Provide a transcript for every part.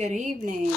Good evening.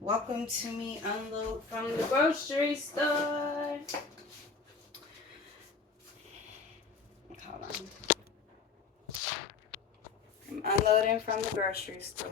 Welcome to me unload from the grocery store. Hold on. I'm unloading from the grocery store.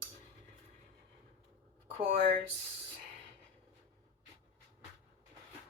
Of course,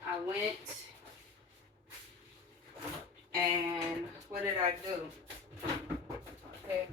I went and what did I do? Okay.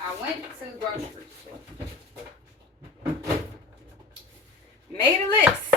I went to the grocery store. Made a list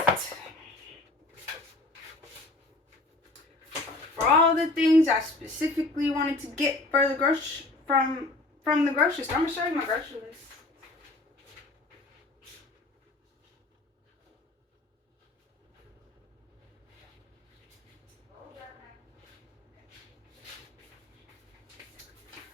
for all the things I specifically wanted to get for the from the grocery store. I'm gonna show you my grocery list.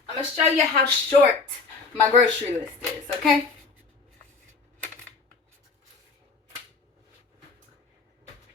I'm gonna show you how short my grocery list is, okay?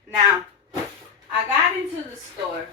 Now, I got into the store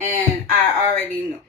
and I already knew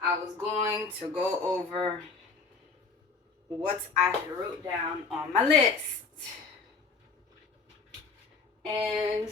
I was going to go over what I had wrote down on my list. And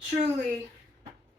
truly,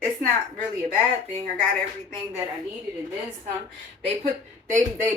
it's not really a bad thing. I got everything that I needed and then some. They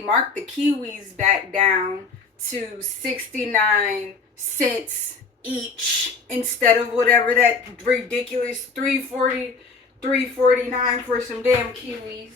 marked the kiwis back down to 69 cents each instead of whatever that ridiculous $3.49 for some damn kiwis.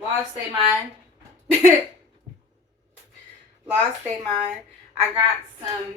Lost their mind. Lost their mind. I got some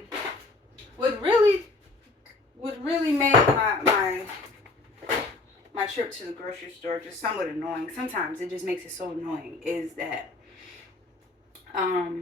what really made my trip to the grocery store just somewhat annoying. Sometimes it just makes it so annoying is that I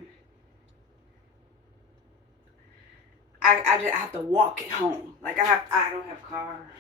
just have to walk it home. Like I don't have a car.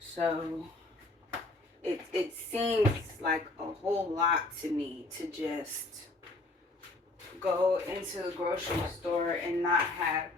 So it seems like a whole lot to me to just go into the grocery store and not have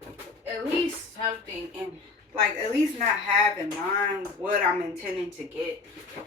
at least something in, like at least not have in mind what I'm intending to get.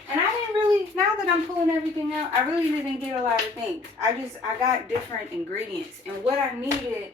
And I didn't really, now that I'm pulling everything out, I really didn't get a lot of things. I got different ingredients, and what I needed,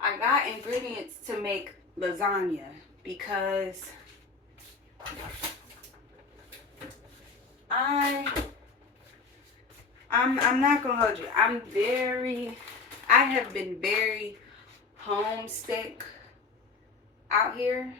I got ingredients to make lasagna because I'm not gonna hold you. I have been very homesick out here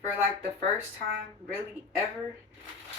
for like the first time really ever,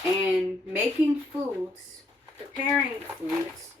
and making foods, preparing foods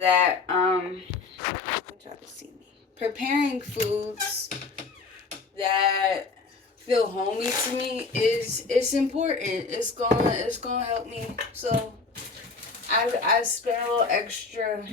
that try to see me. Preparing foods that feel homey to me is important. It's gonna help me. So I spent a little extra.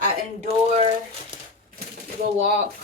I endure the walk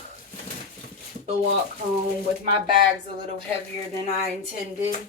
home with my bags a little heavier than I intended.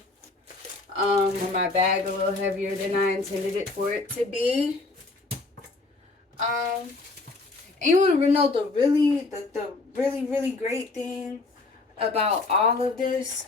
My bag a little heavier than I intended it for it to be. And you want to know the really great thing about all of this?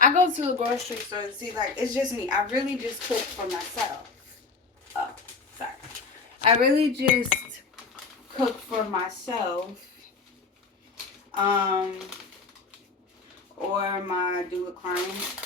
I go to the grocery store to see, like, it's just me. I really just cook for myself. Oh, sorry. I really just cook for myself. Or my doula clients.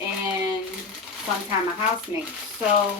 And sometimes my housemate. So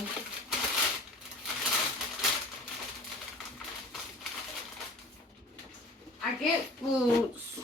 I get foods.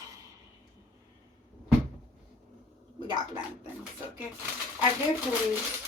We got bland things, okay? I get foods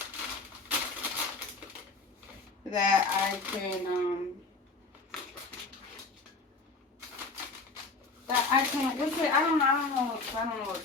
that I can what's it? I don't know what's about.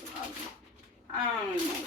I don't know.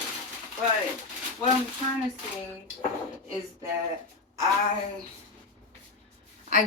But what I'm trying to say is that I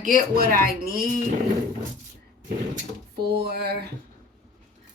get what I need for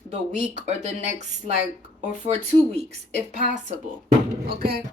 the week or the next, like, or for 2 weeks if possible. Okay?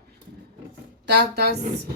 That's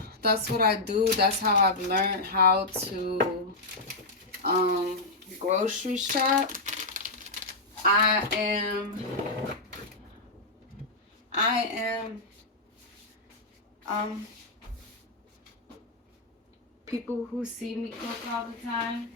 what I do. That's how I've learned how to grocery shop. I am I am people who see me cook all the time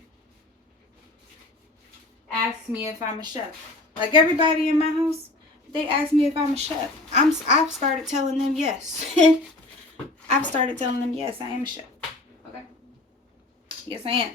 ask me if I'm a chef. Like everybody in my house, they ask me if I'm a chef. I've started telling them yes. I've started telling them yes, I am a chef. Okay. Yes, I am.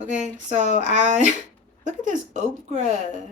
Okay, so I look at this okra.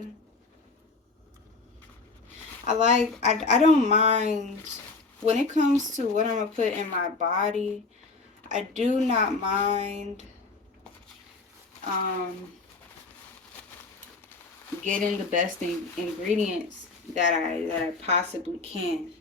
I don't mind when it comes to what I'm gonna put in my body. I do not mind getting the best ingredients that I possibly can.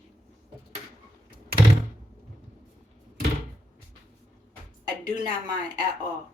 I do not mind at all.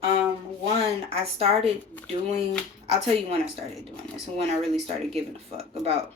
One, I started doing, I'll tell you when I started doing this and when I really started giving a fuck about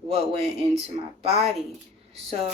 what went into my body. So,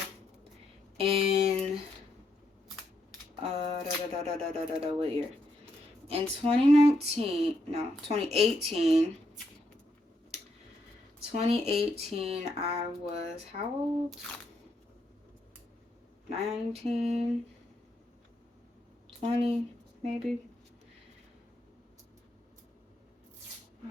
in, what year? In 2018, I was how old? 19, 20, maybe.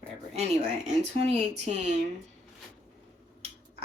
Whatever. Anyway, in 2018,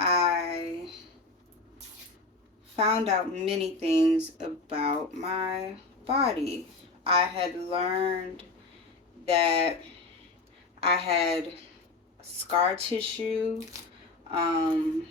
I found out many things about my body. I had learned that I had scar tissue that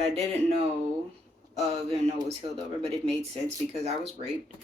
I didn't know of and know was healed over, but it made sense because I was raped.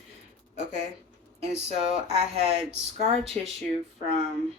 Okay. And so I had scar tissue from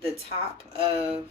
the top of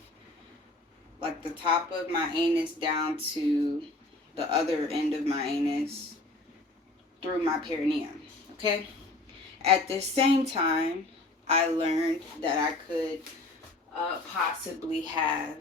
my anus down to the other end of my anus through my perineum. Okay. At the same time, I learned that I could possibly have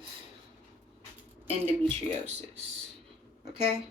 endometriosis. Okay.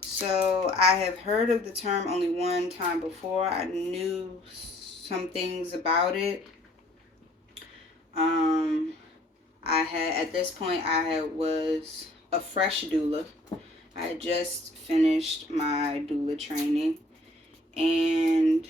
So I have heard of the term only one time before. I knew some things about it. At this point I was a fresh doula. I had just finished my doula training, and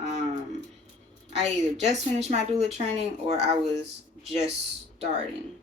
I either just finished my doula training or I was just starting.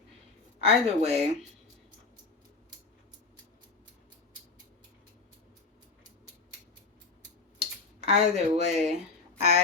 Either way, I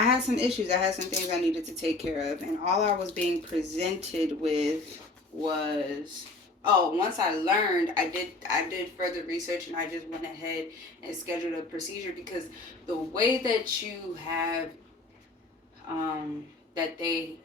had some issues. I had some things I needed to take care of, and all I was being presented with was, once I learned, I did further research, and I just went ahead and scheduled a procedure, because the way that you have that they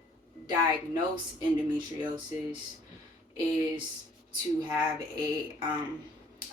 diagnose endometriosis is to have a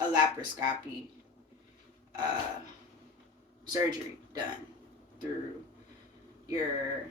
laparoscopy surgery done through your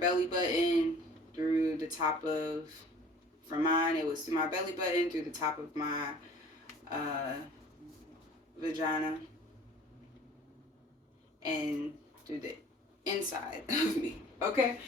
belly button, through the top of, for mine it was through my belly button, through the top of my vagina, and through the inside of me. Okay,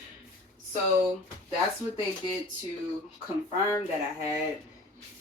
so that's what they did to confirm that I had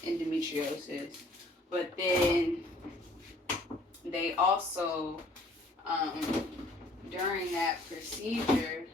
endometriosis. But then they also, during that procedure,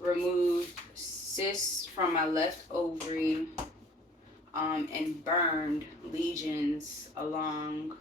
removed cysts from my left ovary, and burned lesions along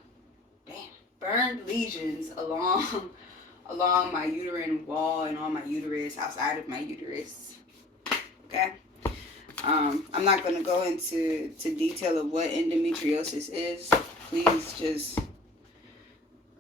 my uterine wall and on my uterus, outside of my uterus. Okay. I'm not going to go into detail of what endometriosis is. Please just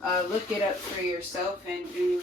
look it up for yourself and do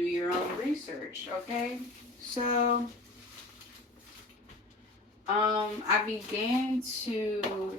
your own research. Okay. So I began to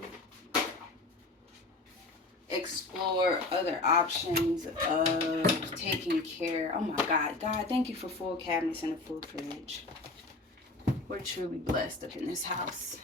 explore other options of taking care. Oh my God, thank you for full cabinets and a full fridge. We're truly blessed up in this house.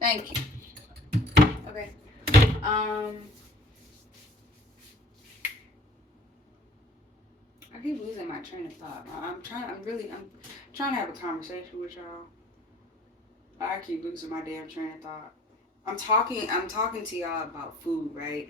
Thank you. Okay. I keep losing my train of thought. I'm trying to have a conversation with y'all. I keep losing my damn train of thought. I'm talking to y'all about food, right?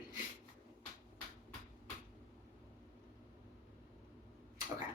Okay.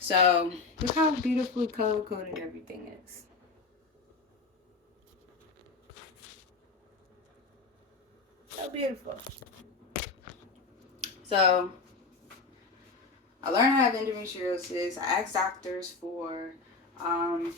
So look how beautifully color coded everything is. So beautiful. So I learned I have endometriosis. I asked doctors um,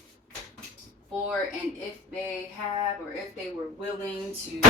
and if they have or if they were willing to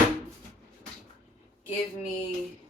give me,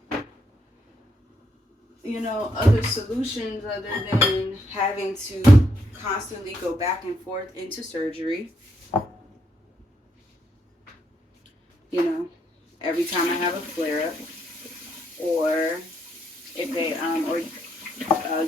other solutions other than having to constantly go back and forth into surgery. Every time I have a flare up, or if they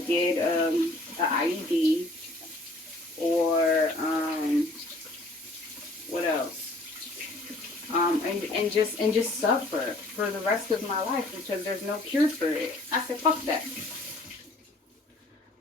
get an IUD, or what else? And just suffer for the rest of my life because there's no cure for it. I said, fuck that.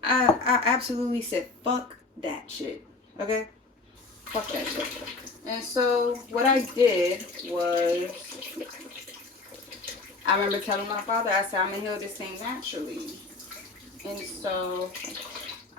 I absolutely said, fuck that shit. Okay? Fuck that shit. And so what I did was, I remember telling my father, I said, I'm gonna heal this thing naturally. And so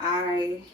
I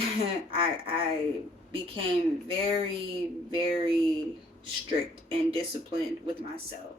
I became very, very strict and disciplined with myself,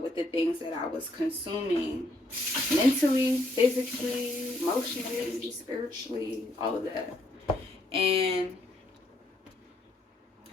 with the things that I was consuming, mentally, physically, emotionally, spiritually, all of that. And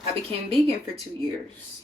I became vegan for 2 years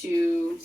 to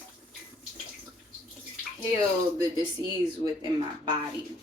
heal the disease within my body.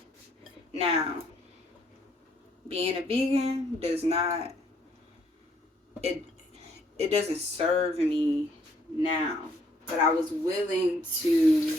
Now, being a vegan it doesn't serve me now, but I was willing to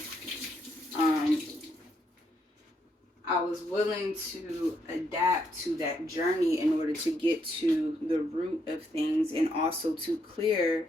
adapt to that journey in order to get to the root of things, and also to clear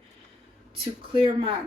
my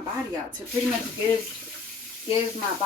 body out, to pretty much give my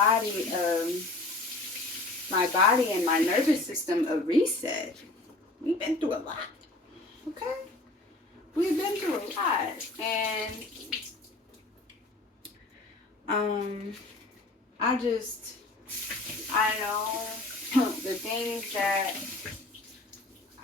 body and my nervous system a reset. We've been through a lot, okay? We've been through a lot, and I know the things that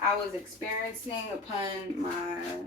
I was experiencing upon my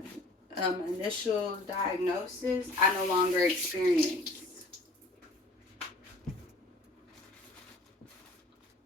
initial diagnosis, I no longer experience.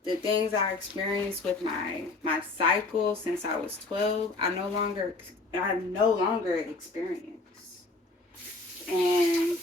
The things I experienced with my cycle since I was 12, I no longer experience. And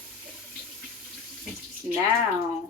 now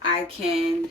I can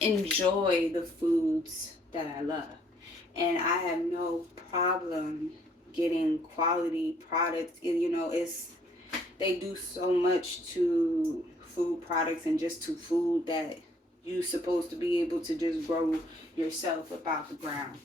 enjoy the foods that I love. And I have no problem getting quality products. They do so much to food products and just to food that you're supposed to be able to just grow yourself up out the ground.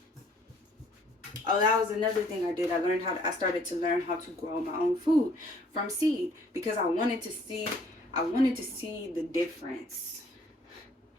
Oh, that was another thing I did. I started to learn how to grow my own food from seed, because I wanted to see the difference.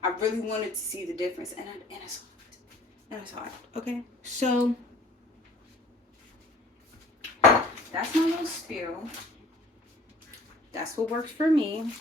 I really wanted to see the difference, and I saw it. Okay, so that's my little spiel. That's what works for me.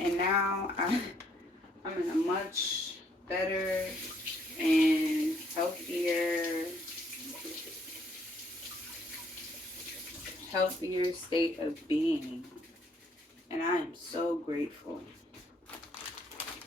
And now I'm in a much better and healthier state of being. And I am so grateful.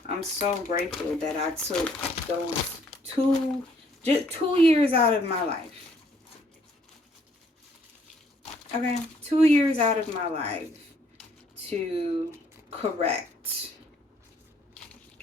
I'm so grateful that I took those 2 years out of my life. Okay, 2 years out of my life to correct,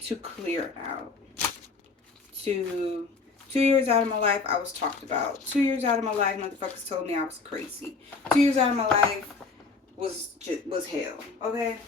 to clear out. 2 years out of my life, I was talked about. 2 years out of my life, motherfuckers told me I was crazy. 2 years out of my life was hell. Okay,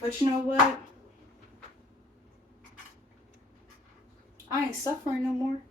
but you know what? I ain't suffering no more.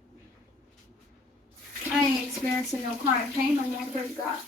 I ain't experiencing no chronic pain no more, praise God.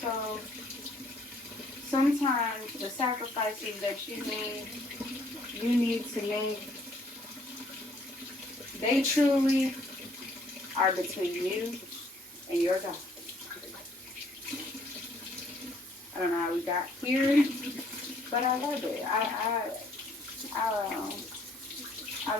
So sometimes the sacrifices that you need to make, they truly are between you and your God. I don't know how we got here, but I love it. I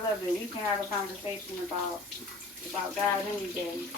love it. We can have a conversation about God any day,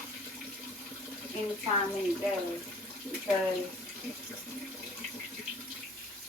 anytime, any day, because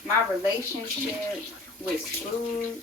my relationship with food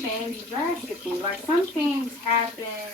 changed drastically. Like, some things happen.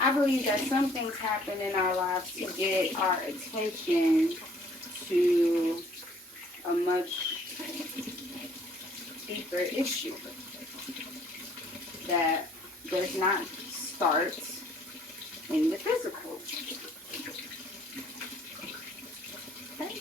I believe that some things happen in our lives to get our attention to a much deeper issue that does not start in the physical. Okay?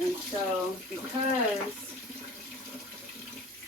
And so, because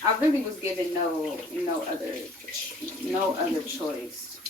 I really was given no other choice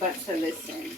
but to listen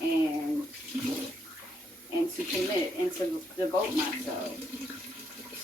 and to commit and to devote myself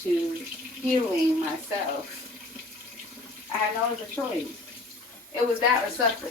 to healing myself. I had no other choice. It was that or suffer.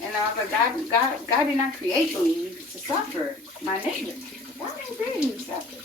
And I was like, God did not create me to suffer, my neighbor. God didn't create you to suffer.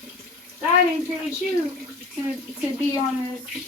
God didn't create you to be on this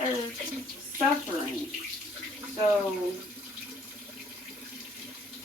earth suffering. So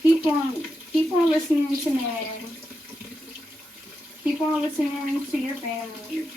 keep on listening to men. Keep on listening to your family.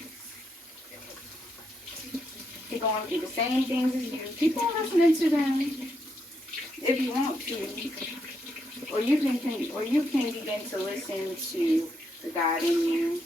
They're going to do the same things as you. Keep on listening to them if you want to, or you can begin to listen to the God in you.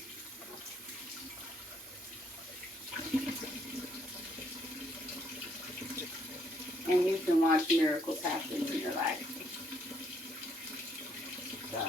And you can watch miracles happen in your life. So,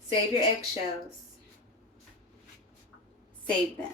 save your eggshells. Save them.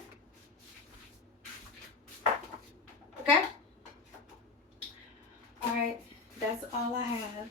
Okay? Alright, that's all I have.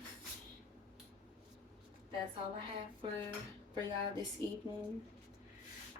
That's all I have for y'all this evening.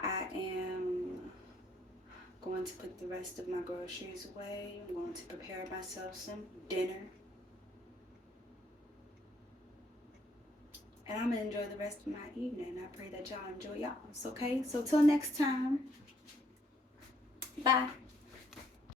I am going to put the rest of my groceries away. I'm going to prepare myself some dinner. And I'm going to enjoy the rest of my evening. I pray that y'all enjoy y'all's, okay? So till next time. Bye.